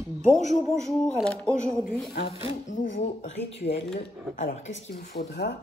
Bonjour, bonjour. Alors aujourd'hui, un tout nouveau rituel. Alors qu'est-ce qu'il vous faudra?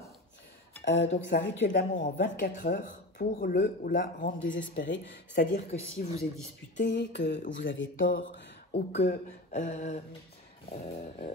Donc c'est un rituel d'amour en 24 heures pour le ou la rendre désespéré. C'est-à-dire que si vous êtes disputé, que vous avez tort ou que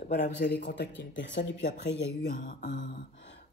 voilà, vous avez contacté une personne et puis après il y a eu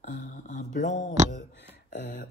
un blanc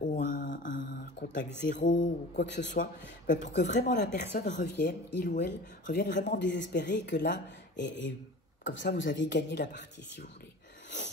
ou un contact zéro ou quoi que ce soit, ben pour que vraiment la personne revienne, il ou elle, revienne vraiment désespérée et que là, et comme ça vous avez gagné la partie si vous voulez.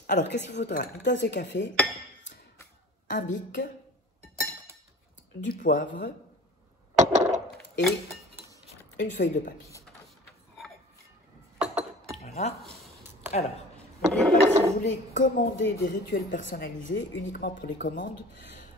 Alors qu'est-ce qu'il faudra? Une tasse de café, un bic, du poivre et une feuille de papier. Voilà. Alors, n'oubliez pas que si vous voulez commander des rituels personnalisés, uniquement pour les commandes,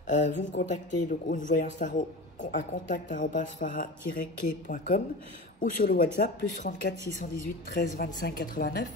vous me contactez donc une voyance tarot à contact@farah-kay.com ou sur le WhatsApp plus 34 618 13 25 89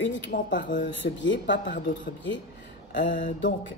uniquement par ce biais, pas par d'autres biais. Donc,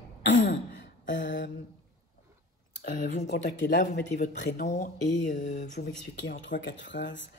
vous me contactez là, vous mettez votre prénom et vous m'expliquez en 3-4 phrases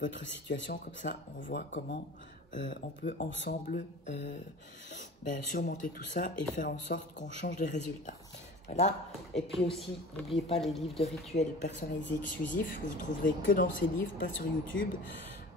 votre situation, comme ça on voit comment on peut ensemble surmonter tout ça et faire en sorte qu'on change les résultats. Voilà, et puis aussi, n'oubliez pas les livres de rituels personnalisés exclusifs, que vous trouverez que dans ces livres, pas sur YouTube.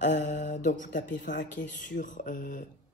Donc vous tapez Farah Kay sur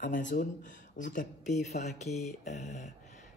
Amazon, vous tapez Farah Kay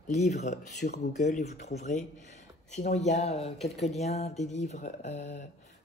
livres sur Google et vous trouverez. Sinon, il y a quelques liens des livres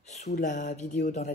sous la vidéo dans la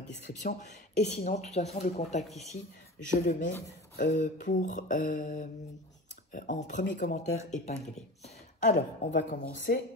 description. Et sinon, de toute façon, le contact ici, je le mets en premier commentaire épinglé. Alors, on va commencer.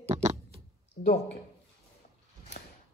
Donc,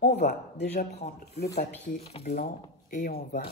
on va déjà prendre le papier blanc et on va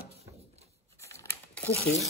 couper.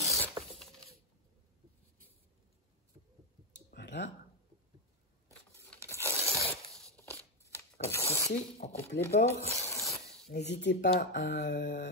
Voilà. Comme ceci, on coupe les bords. N'hésitez pas à,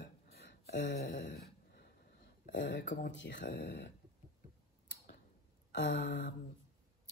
comment dire,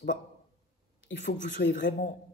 bon, il faut que vous soyez vraiment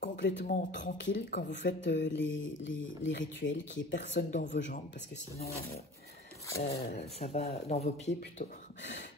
complètement tranquille quand vous faites les rituels, qu'il n'y ait personne dans vos jambes, parce que sinon, ça va, dans vos pieds plutôt,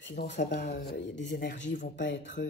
sinon ça va, les énergies vont pas être,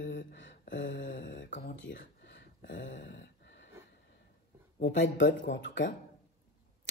comment dire, vont pas être bonnes, quoi, en tout cas.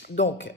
Donc,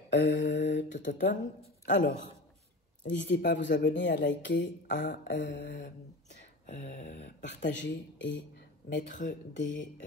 alors, n'hésitez pas à vous abonner, à liker, à partager et mettre des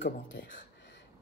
commentaires.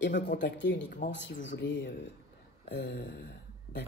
Et me contacter uniquement si vous voulez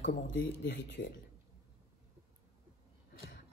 commander des rituels.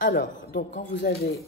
Alors, donc quand vous avez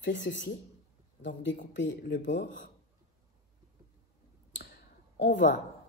fait ceci, donc découper le bord, on va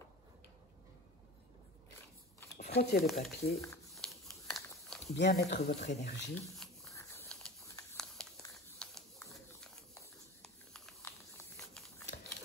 frotter le papier, bien mettre votre énergie.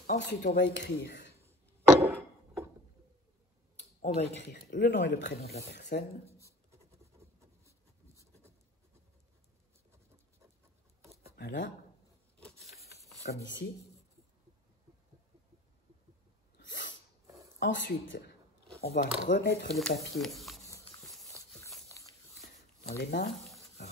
Ensuite, on va écrire le nom et le prénom de la personne. Voilà, comme ici. Ensuite, on va remettre le papier dans les mains,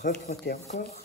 refrotter encore.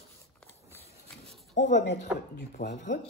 On va mettre du poivre.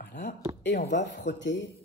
Voilà, et on va frotter.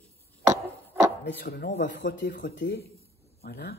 On met sur le nom, on va frotter, frotter. Voilà.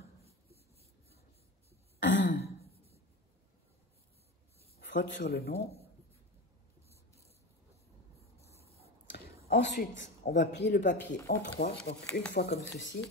Frotte sur le nom. Ensuite, on va plier le papier en 3. Donc, une fois comme ceci,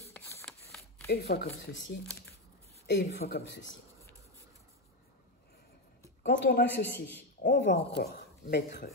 une fois comme ceci et une fois comme ceci. Quand on a ceci, on va encore mettre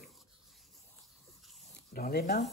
dans les mains.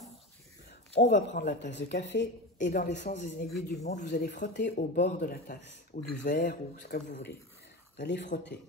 On va prendre la tasse de café et dans les sens des aiguilles du monde, vous allez frotter au bord de la tasse ou du verre ou c'est comme vous voulez. Vous allez frotter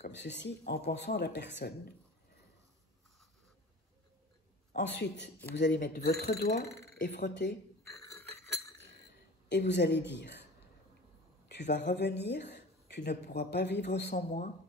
comme ceci en pensant à la personne. Ensuite, vous allez mettre votre doigt et frotter. Et vous allez dire, tu vas revenir, tu ne pourras pas vivre sans moi,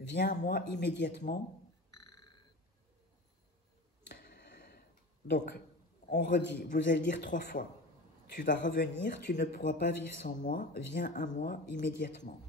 viens à moi immédiatement. Donc, on redit, vous allez dire 3 fois. Tu vas revenir, tu ne pourras pas vivre sans moi, viens à moi immédiatement.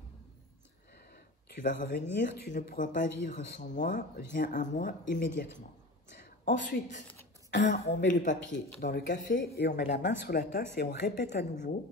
Tu vas revenir, tu ne pourras pas vivre sans moi, viens à moi immédiatement. Ensuite, on met le papier dans le café et on met la main sur la tasse et on répète à nouveau,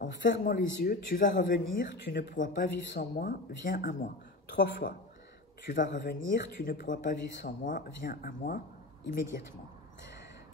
en fermant les yeux, tu vas revenir, tu ne pourras pas vivre sans moi, viens à moi. 3 fois. Tu vas revenir, tu ne pourras pas vivre sans moi, viens à moi immédiatement.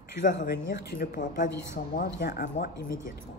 Tu vas revenir, tu ne pourras pas vivre sans moi, viens à moi immédiatement.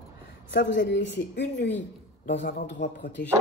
Ça, vous allez laisser une nuit dans un endroit protégé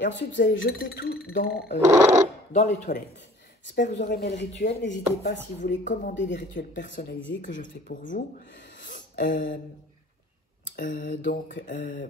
et ensuite vous allez jeter tout dans les toilettes. J'espère que vous aurez aimé le rituel. N'hésitez pas si vous voulez commander des rituels personnalisés que je fais pour vous.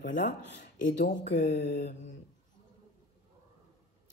Voilà. Et donc, eh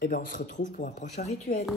ben, on se retrouve pour un prochain rituel.